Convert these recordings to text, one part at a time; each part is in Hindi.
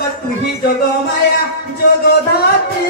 तू ही जग माया जगदाती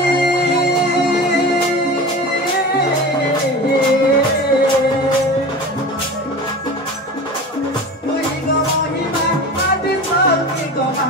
तू ही गो महिमा आदि शक्ति गमा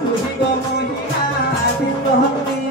तू ही गो महिमा आदि शक्ति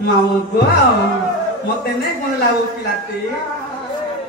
mau go mate ne kon lau pilati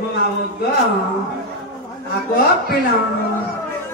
mau go aku pila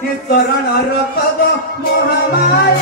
ni saran rakab mohamai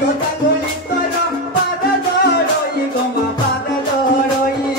tota goli toro pada doroi goma pada doroi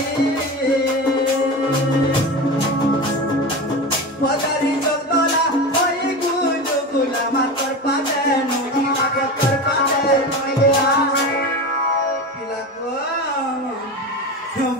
padari jogala oi gulo gula matar pada noni matar pada noya pilako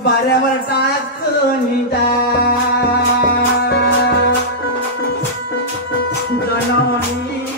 barabar takunita janoni